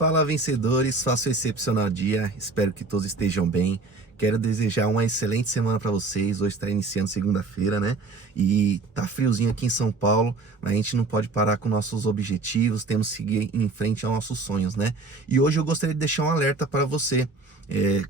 Fala, vencedores, faça um excepcional dia, espero que todos estejam bem. Quero desejar uma excelente semana para vocês. Hoje está iniciando segunda-feira, né? E tá friozinho aqui em São Paulo, mas a gente não pode parar com nossos objetivos, temos que seguir em frente aos nossos sonhos, né? E hoje eu gostaria de deixar um alerta para você.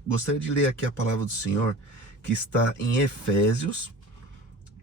Gostaria de ler aqui a palavra do Senhor, que está em Efésios,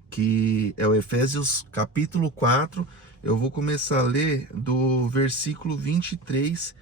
que é o Efésios capítulo 4. Eu vou começar a ler do versículo 23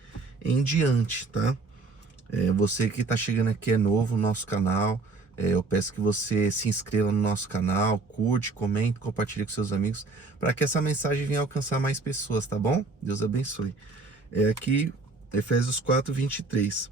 em diante, tá? Você que está chegando aqui é novo no nosso canal, eu peço que você se inscreva no nosso canal, curte, comente, compartilhe com seus amigos, para que essa mensagem venha alcançar mais pessoas, tá bom? Deus abençoe. Aqui, Efésios 4, 23.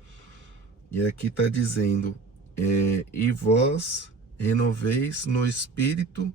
E aqui está dizendo, e vós renoveis no espírito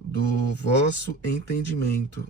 do vosso entendimento,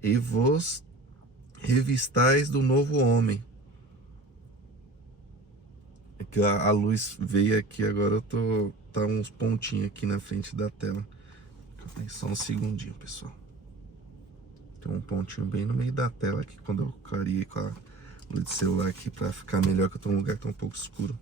e vos revistais do novo homem. É que a luz veio aqui, agora tá uns pontinhos aqui na frente da tela. Só um segundinho, pessoal. Tem um pontinho bem no meio da tela aqui, quando eu clareei com a luz do celular aqui, para ficar melhor, que eu tô num lugar que tá um pouco escuro.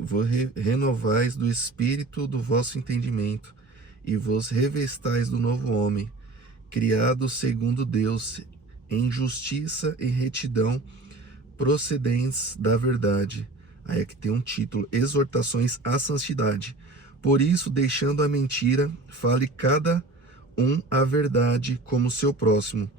Vos renovais do espírito do vosso entendimento, e vos revestais do novo homem, criado segundo Deus, em justiça e retidão, procedentes da verdade. Aí aqui tem um título: Exortações à Santidade. Por isso, deixando a mentira, fale cada um a verdade como seu próximo,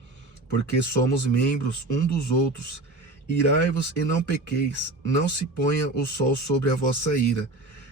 porque somos membros um dos outros. Irai-vos e não pequeis, não se ponha o sol sobre a vossa ira,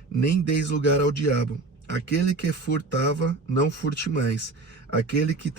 nem deis lugar ao diabo. Aquele que furtava, não furte mais. Aquele que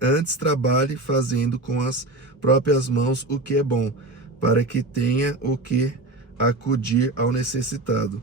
antes trabalhe fazendo com as próprias mãos o que é bom, para que tenha o que acudir ao necessitado.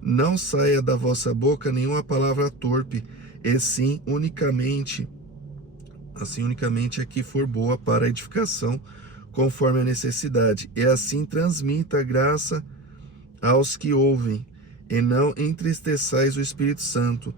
Não saia da vossa boca nenhuma palavra torpe, e sim unicamente a que for boa para a edificação, conforme a necessidade, e assim transmita a graça aos que ouvem, e não entristeçais o Espírito Santo,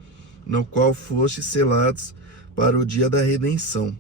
no qual fostes selados para o dia da redenção.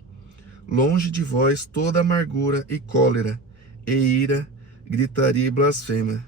Longe de vós toda amargura e cólera, e ira, gritaria e blasfêmia,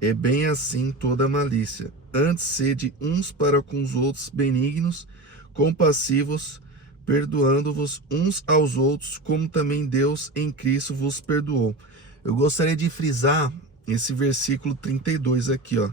e bem assim toda malícia. Antes sede uns para com os outros benignos, compassivos, perdoando-vos uns aos outros, como também Deus em Cristo vos perdoou. Eu gostaria de frisar esse versículo 32 aqui, ó.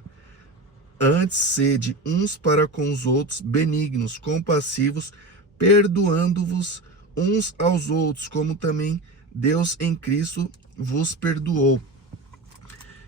Antes sede uns para com os outros benignos, compassivos, perdoando-vos uns aos outros, como também Deus em Cristo vos perdoou.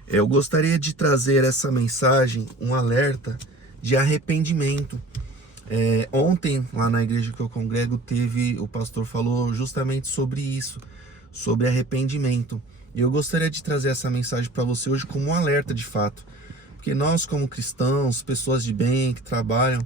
Eu gostaria de trazer essa mensagem, um alerta de arrependimento. Ontem, lá na igreja que eu congrego, o pastor falou justamente sobre isso, sobre arrependimento. E eu gostaria de trazer essa mensagem para você hoje como um alerta de fato. Porque nós, como cristãos, pessoas de bem, que trabalham,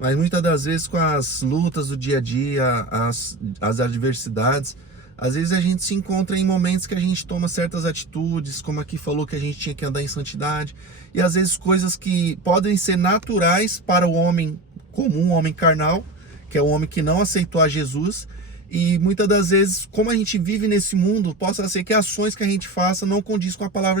mas muitas das vezes com as lutas do dia a dia, as adversidades, às vezes a gente se encontra em momentos que a gente toma certas atitudes, como aqui falou que a gente tinha que andar em santidade, e às vezes coisas que podem ser naturais para o homem comum, o homem carnal, que é o homem que não aceitou a Jesus, e muitas das vezes, como a gente vive nesse mundo, possa ser que ações que a gente faça não condiz com a palavra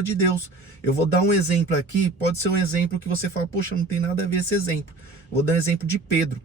de Deus. Eu vou dar um exemplo aqui, pode ser um exemplo que você fala, poxa, não tem nada a ver esse exemplo. Vou dar um exemplo de Pedro.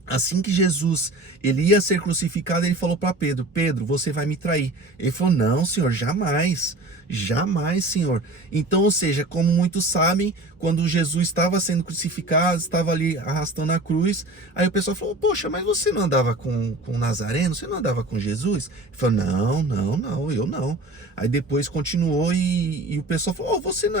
Assim que Jesus ele ia ser crucificado, ele falou para Pedro: Pedro, você vai me trair. Ele falou: não, Senhor, jamais, jamais, Senhor. Então, ou seja, como muitos sabem, quando Jesus estava sendo crucificado, estava ali arrastando a cruz, aí o pessoal falou: poxa, mas você não andava com Nazareno? Você não andava com Jesus? Ele falou: não, eu não. Aí depois continuou e o pessoal falou: oh, você não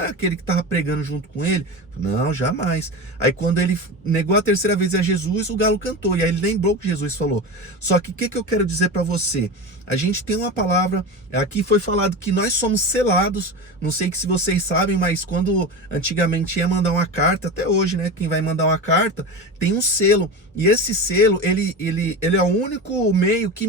é aquele que estava pregando junto com ele? Não, jamais. Aí quando ele negou a terceira vez a Jesus, o galo cantou, e aí ele lembrou o que Jesus falou. Só que o que eu quero dizer para você? A gente tem uma palavra, aqui foi falado que nós somos selados, não sei se vocês sabem, mas quando antigamente ia mandar uma carta, até hoje, né, quem vai mandar uma carta, tem um selo, E esse selo, ele é o único meio que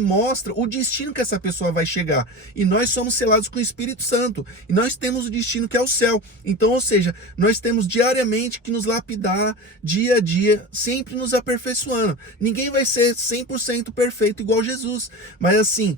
mostra o destino que essa pessoa vai chegar. E nós somos selados com o Espírito Santo. E nós temos o destino que é o céu. Então, ou seja, nós temos diariamente que nos lapidar, dia a dia, sempre nos aperfeiçoando. Ninguém vai ser 100% perfeito igual Jesus. Mas assim,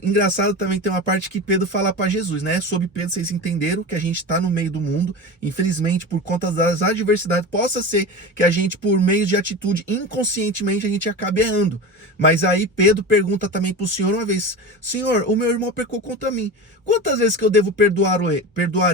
engraçado também tem uma parte que Pedro fala para Jesus, né? Sobre Pedro, vocês entenderam que a gente está no meio do mundo. Infelizmente, por conta das adversidades, possa ser que a gente, por meio de atitude, inconscientemente, a gente acabe errando. Mas aí Pedro pergunta também para o Senhor uma vez: Senhor, o meu irmão pecou contra mim. Quantas vezes que eu devo perdoar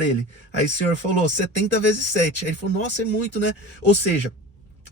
ele? Aí o Senhor falou: 70 vezes 7. Aí ele falou: nossa, é muito, né? Ou seja,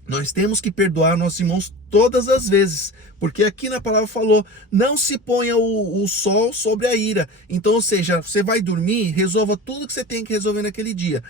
nós temos que perdoar nossos irmãos todas as vezes, porque aqui na palavra falou: não se ponha o sol sobre a ira. Então, ou seja, você vai dormir, resolva tudo que você tem que resolver naquele dia,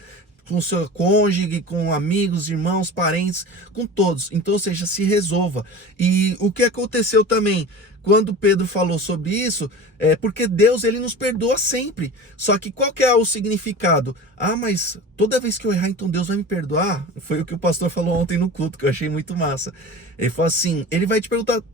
com seu cônjuge, com amigos, irmãos, parentes, com todos. Então, ou seja, se resolva. E o que aconteceu também, quando Pedro falou sobre isso, é porque Deus, ele nos perdoa sempre. Só que qual que é o significado? Ah, mas toda vez que eu errar, então Deus vai me perdoar? Foi o que o pastor falou ontem no culto, que eu achei muito massa. Ele falou assim: ele vai te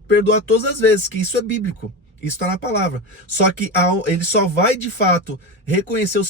perdoar todas as vezes, que isso é bíblico. Isso está na palavra. Só que ele só vai de fato reconhecer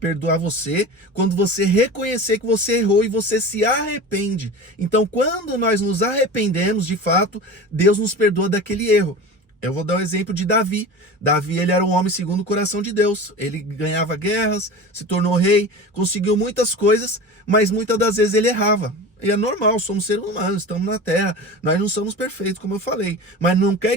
perdoar você quando você reconhecer que você errou e você se arrepende. Então, quando nós nos arrependemos, de fato, Deus nos perdoa daquele erro. Eu vou dar o exemplo de Davi. Davi, ele era um homem segundo o coração de Deus. Ele ganhava guerras, se tornou rei, conseguiu muitas coisas, mas muitas das vezes ele errava. E é normal, somos seres humanos, estamos na Terra, nós não somos perfeitos, como eu falei. Mas não quer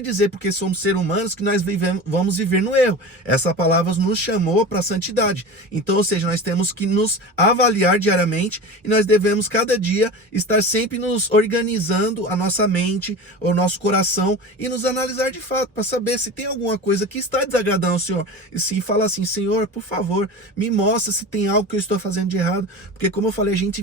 dizer, porque somos seres humanos, que nós vamos viver no erro. Essa palavra nos chamou para a santidade. Então, ou seja, nós temos que nos avaliar diariamente e nós devemos cada dia estar sempre nos organizando a nossa mente, o nosso coração e nos analisar de fato, para saber se tem alguma coisa que está desagradando ao Senhor. E se falar assim: Senhor, por favor, me mostra se tem algo que eu estou fazendo de errado. Porque, como eu falei, a gente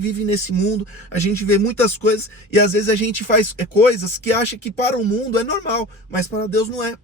vive nesse mundo, a gente vê muitas coisas e às vezes a gente faz coisas que acha que para o mundo é normal, mas para Deus não é.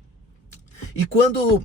E quando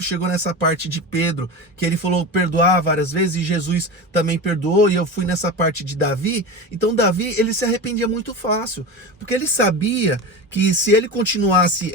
chegou nessa parte de Pedro, que ele falou perdoar várias vezes, e Jesus também perdoou, e eu fui nessa parte de Davi, então Davi, ele se arrependia muito fácil, porque ele sabia que se ele continuasse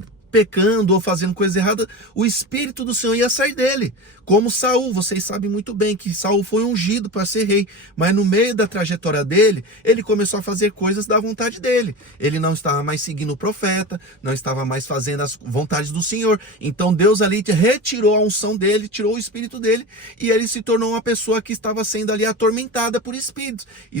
pecando ou fazendo coisa errada, o Espírito do Senhor ia sair dele. Como Saul, vocês sabem muito bem que Saul foi ungido para ser rei, mas no meio da trajetória dele, ele começou a fazer coisas da vontade dele. Ele não estava mais seguindo o profeta, não estava mais fazendo as vontades do Senhor. Então Deus ali retirou a unção dele, tirou o espírito dele, e ele se tornou uma pessoa que estava sendo ali atormentada por espíritos. E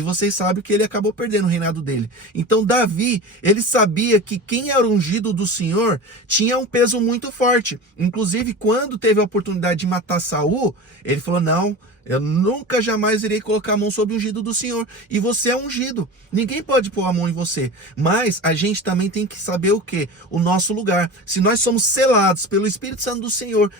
vocês sabem que ele acabou perdendo o reinado dele. Então Davi, ele sabia que quem era ungido do Senhor tinha um peso muito forte. Inclusive, quando teve a oportunidade de matar Saul, ele falou: não, eu nunca jamais irei colocar a mão sobre o ungido do Senhor. E você é ungido. Ninguém pode pôr a mão em você. Mas a gente também tem que saber o quê? O nosso lugar. Se nós somos selados pelo Espírito Santo do Senhor,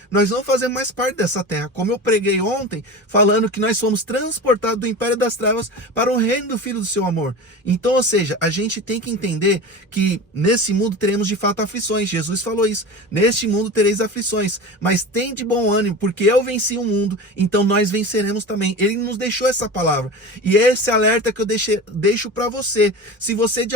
nós não fazemos mais parte dessa terra. Como eu preguei ontem, falando que nós fomos transportados do império das trevas para o reino do Filho do seu amor. Então, ou seja, a gente tem que entender que nesse mundo teremos de fato aflições. Jesus falou isso. Neste mundo tereis aflições, mas tem de bom ânimo, porque eu venci o mundo, então nós venceremos também. Ele nos deixou essa palavra. E esse alerta que eu deixo para você. Se você de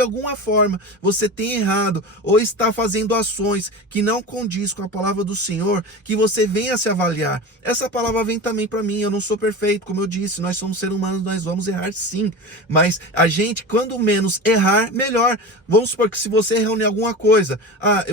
alguma forma você tem errado ou está fazendo ações que não condiz com a palavra do Senhor, que você venha se avaliar. Essa palavra vem também para mim. Eu não sou perfeito, como eu disse, nós somos seres humanos, nós vamos errar sim. Mas a gente, quando menos errar, melhor. Vamos supor que se você errou em alguma coisa,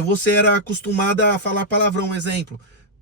você era acostumada a falar palavrão, um exemplo.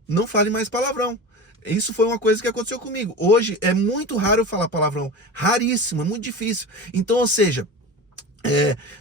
Não fale mais palavrão. Isso foi uma coisa que aconteceu comigo. Hoje é muito raro eu falar palavrão. Raríssimo, é muito difícil. Então, ou seja,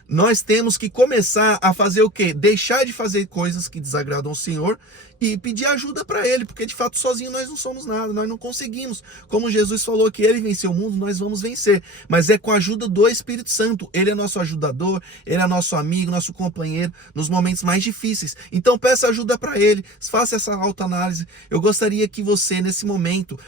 nós temos que começar a fazer o quê? Deixar de fazer coisas que desagradam ao Senhor e pedir ajuda para Ele, porque de fato sozinho nós não somos nada, nós não conseguimos. Como Jesus falou que Ele venceu o mundo, nós vamos vencer, mas é com a ajuda do Espírito Santo. Ele é nosso ajudador, Ele é nosso amigo, nosso companheiro nos momentos mais difíceis. Então peça ajuda para Ele, faça essa autoanálise. Eu gostaria que você nesse momento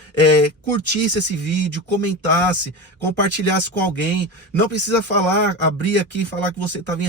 curtisse esse vídeo, comentasse, compartilhasse com alguém. Não precisa falar, abrir encobrir aqui, falar que você estava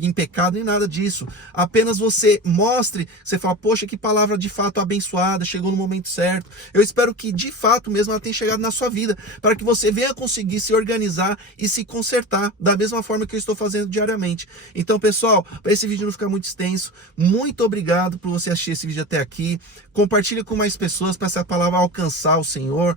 em pecado, nem nada disso. Apenas você mostre, você fala, poxa, que palavra de fato abençoada, chegou no momento certo. Eu espero que de fato mesmo ela tenha chegado na sua vida, para que você venha conseguir se organizar e se consertar da mesma forma que eu estou fazendo diariamente. Então, pessoal, para esse vídeo não ficar muito extenso, muito obrigado por você assistir esse vídeo até aqui. Compartilhe com mais pessoas para essa palavra alcançar o Senhor,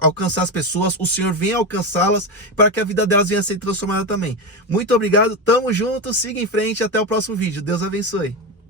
alcançar as pessoas, o Senhor venha alcançá-las, para que a vida delas venha a ser transformada também. Muito obrigado, tamo junto, siga em frente, até o próximo vídeo. Deus abençoe.